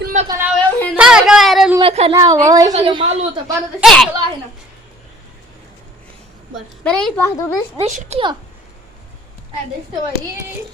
aqui no meu canal, eu e o Renan. Fala, galera, no meu canal A gente vai hoje. fazer uma luta. Para deixar o celular, Renan. Bora. Peraí, Eduardo, deixa aqui, ó. Deixa o teu aí.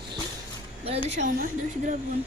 Bora deixar nós dois gravando.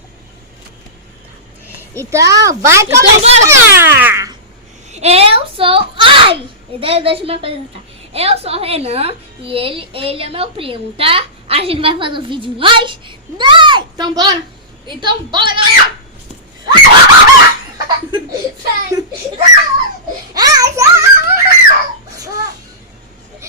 Então, vai começar! Eu sou... Ai! Deixa eu me apresentar. Eu sou o Renan e ele é meu primo, tá? A gente vai fazer um vídeo nós dois! Então bora. Então bora, galera.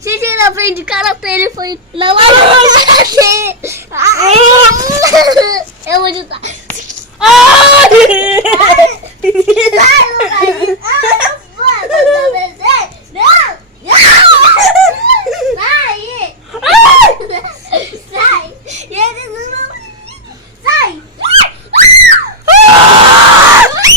Se ele não vem de karatê, ele foi na live. Eu vou ajudar.